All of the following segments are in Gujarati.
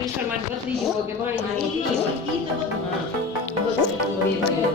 મિશ્રણમાં પતરી જેવો કે પાણી જેવો ઈ તો બધું. હા. બસ બે બાજુ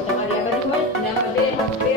તમારી આ બાજુ હોય ને આમાં બે